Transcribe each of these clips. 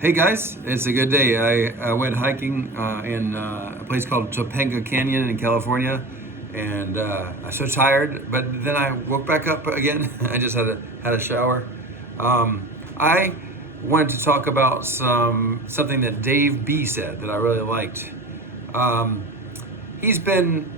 Hey guys, it's a good day. I went hiking in a place called Topanga Canyon in California, and I'm so tired. But then I woke back up again. I just had a shower. I wanted to talk about something that Dave B said that I really liked. Um, he's been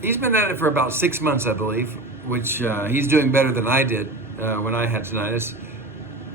he's been at it for about 6 months, I believe, which he's doing better than I did when I had tinnitus.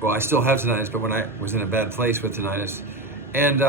Well, I still have tinnitus, but when I was in a bad place with tinnitus, and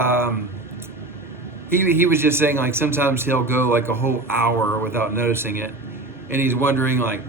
he was just saying like sometimes he'll go like a whole hour without noticing it, and he's wondering like,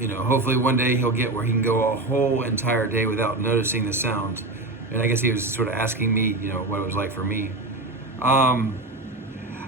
hopefully one day he'll get where he can go a whole entire day without noticing the sound. And I guess he was sort of asking me, what it was like for me. Um,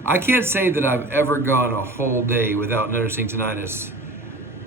I can't say that I've ever gone a whole day without noticing tinnitus,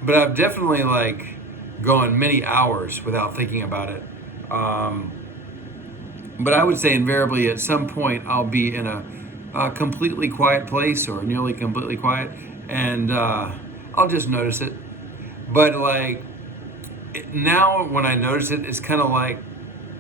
but I've definitely like gone many hours without thinking about it. Um, but I would say invariably at some point I'll be in a completely quiet place or nearly completely quiet, and I'll just notice it. But like now, when I notice it, it's kind of like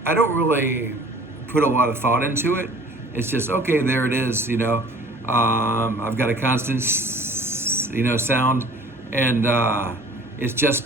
I don't really put a lot of thought into it. It's just okay, there it is. I've got a constant, sound, and it's just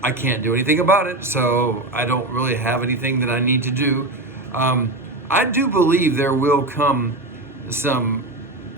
I can't do anything about it. So I don't really have anything that I need to do. I do believe there will come some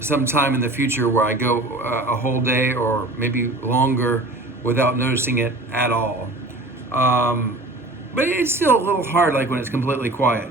time in the future where I go a whole day or maybe longer without noticing it at all. Um, but it's still a little hard, like when it's completely quiet.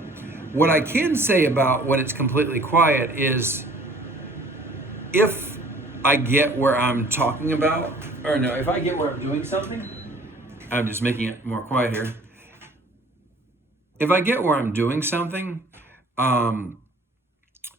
What I can say about when it's completely quiet is if I get where I'm talking about, or no, if I get where I'm doing something, I'm just making it more quiet here. If I get where I'm doing something, um,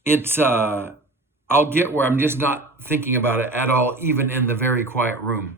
it's I'll get where I'm just not thinking about it at all, even in the very quiet room.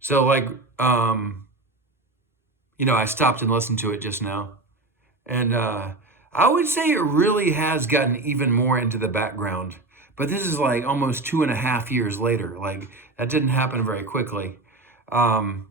So like, I stopped and listened to it just now, and I would say it really has gotten even more into the background. But this is like almost 2.5 years later. Like that didn't happen very quickly. Um,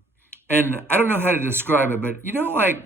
and I don't know how to describe it, but like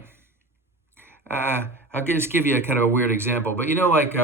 I'll just give you a kind of a weird example. But like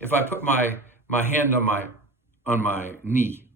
if I put my hand on my knee,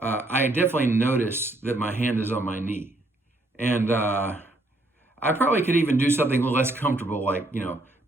I definitely notice that my hand is on my knee, and I probably could even do something less comfortable, like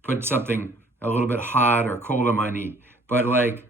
put something a little bit hot or cold on my knee. But like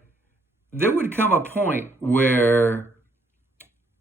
there would come a point where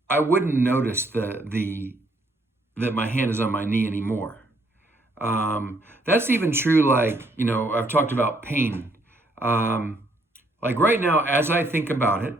I wouldn't notice the that my hand is on my knee anymore. That's even true. Like, I've talked about pain. Like right now, as I think about it,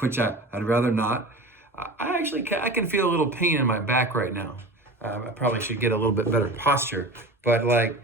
which I'd rather not, I can feel a little pain in my back right now. I probably should get a little bit better posture, but like,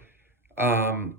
um,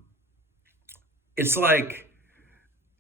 it's like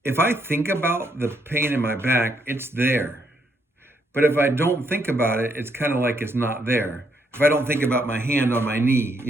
if I think about the pain in my back, it's there. But if I don't think about it, it's kind of like it's not there. If I don't think about my hand on my knee,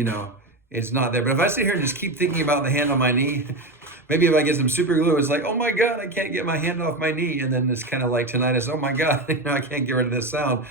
it's not there. But if I sit here and just keep thinking about the hand on my knee, maybe if I get some super glue, it's like, oh my God, I can't get my hand off my knee. And then it's kind of like tinnitus, oh my God, I can't get rid of this sound.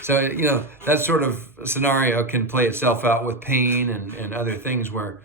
So, that sort of scenario can play itself out with pain and other things where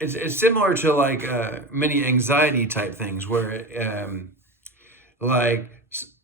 it's similar to like many anxiety type things where like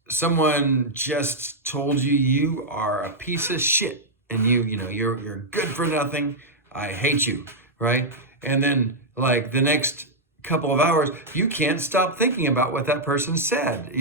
someone just told you are a piece of shit and you're good for nothing. I hate you, right? And then like the next couple of hours, you can't stop thinking about what that person said,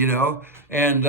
and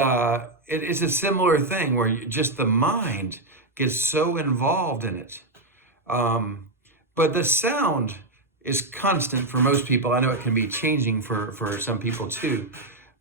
it's a similar thing where just the mind gets so involved in it. But the sound is constant for most people. I know it can be changing for some people too,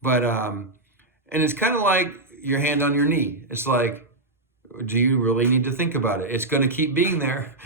but and it's kind of like your hand on your knee. It's like, do you really need to think about it? It's going to keep being there,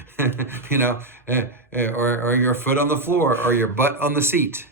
or your foot on the floor or your butt on the seat.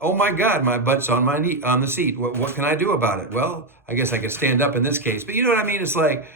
Oh my God, my butt's on my knee on the seat. What can I do about it? Well, I guess I could stand up in this case, but you know what I mean? It's like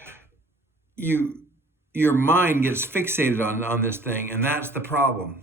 your mind gets fixated on this thing, and that's the problem.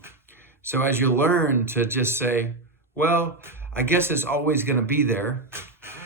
So as you learn to just say, well, I guess it's always going to be there.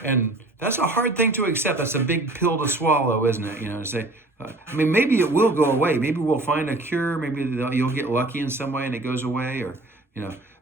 And that's a hard thing to accept. That's a big pill to swallow, isn't it? To say, I mean, maybe it will go away. Maybe we'll find a cure. Maybe you'll get lucky in some way and it goes away, or,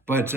but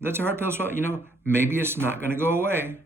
that's a hard pill to swallow. Maybe it's not going to go away,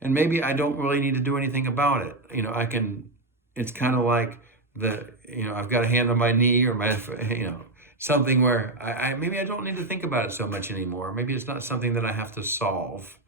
and maybe I don't really need to do anything about it. It's kind of like I've got a hand on my knee or my, something where maybe I don't need to think about it so much anymore. Maybe it's not something that I have to solve.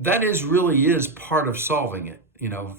That really is part of solving it,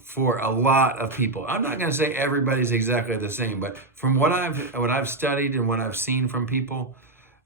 for a lot of people. I'm not going to say everybody's exactly the same, but from what I've studied and what I've seen from people,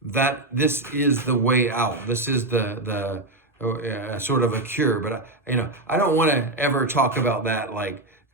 that this is the way out. This is the sort of a cure. But I don't want to ever talk about that,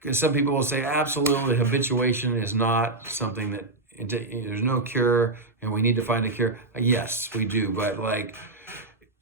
because some people will say absolutely habituation is not something that there's no cure and we need to find a cure. Yes, we do, but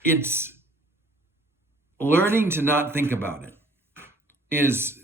it's learning to not think about it is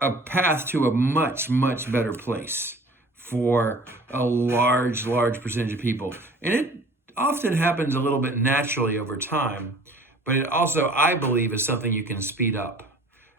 a path to a much, much better place for a large percentage of people. And it often happens a little bit naturally over time, but it also, I believe, is something you can speed up.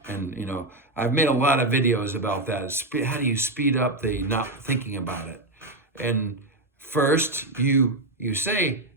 And, I've made a lot of videos about that. How do you speed up the not thinking about it? And first, you say,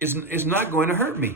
it's not going to hurt me.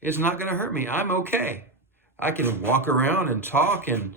It's not going to hurt me. I'm okay. I can walk around and talk and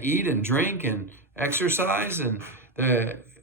eat and drink and exercise. And,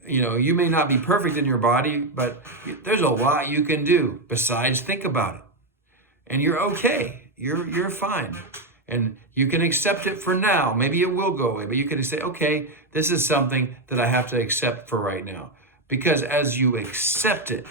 you may not be perfect in your body, but there's a lot you can do besides think about it. And you're okay. You're fine. And you can accept it for now. Maybe it will go away, but you can say, okay, this is something that I have to accept for right now. Because as you accept it,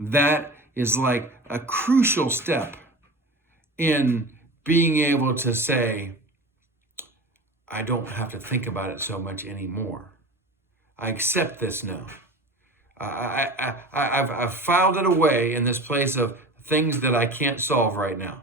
that is like a crucial step in being able to say, I don't have to think about it so much anymore. I accept this now. I've filed it away in this place of things that I can't solve right now.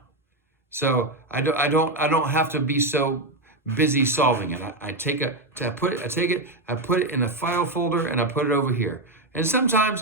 So I don't have to be so busy solving it. I put it in a file folder and I put it over here. And sometimes,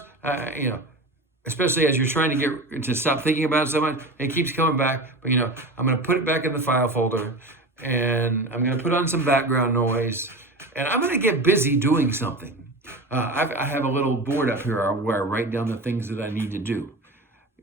especially as you're trying to get to stop thinking about it so much, it keeps coming back. But I'm going to put it back in the file folder, and I'm going to put on some background noise, and I'm going to get busy doing something. I have a little board up here where I write down the things that I need to do.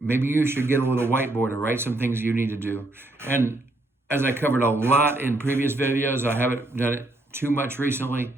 Maybe you should get a little whiteboard and write some things you need to do. And as I covered a lot in previous videos, I haven't done it too much recently.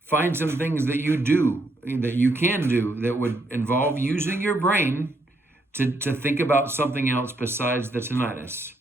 Find some things that you can do that would involve using your brain to think about something else besides the tinnitus.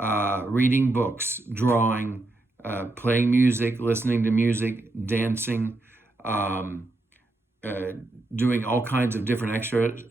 Reading books, drawing, playing music, listening to music, dancing, doing all kinds of different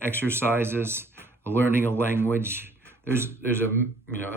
exercises, learning a language. There's a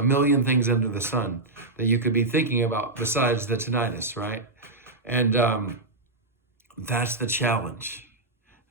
million things under the sun that you could be thinking about besides the tinnitus, right? And that's the challenge.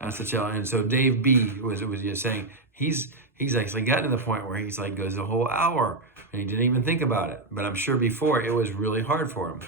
That's the challenge. And so Dave B was just saying he's actually gotten to the point where he's goes a whole hour and he didn't even think about it. But I'm sure before it was really hard for him.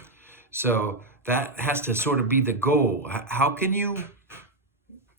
So that has to sort of be the goal. How can you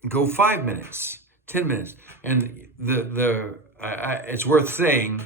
go 5 minutes, 10 minutes? And it's worth saying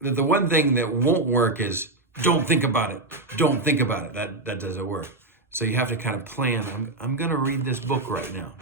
that the one thing that won't work is don't think about it. Don't think about it. That doesn't work. So you have to kind of plan. I'm going to read this book right now.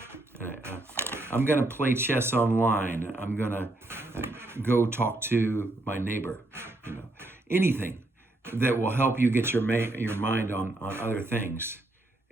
I'm going to play chess online. I'm going to go talk to my neighbor. Anything that will help you get your mind on other things.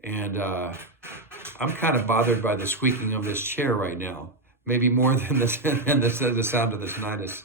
And I'm kind of bothered by the squeaking of this chair right now. Maybe more than the sound of the tinnitus.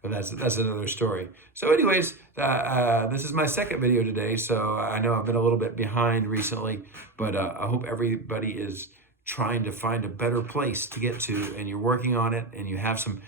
But that's another story. So anyways, this is my second video today. So I know I've been a little bit behind recently, but I hope everybody is trying to find a better place to get to, and you're working on it, and you have some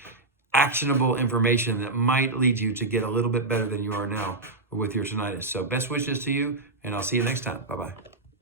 actionable information that might lead you to get a little bit better than you are now with your tinnitus. So best wishes to you, and I'll see you next time. Bye-bye.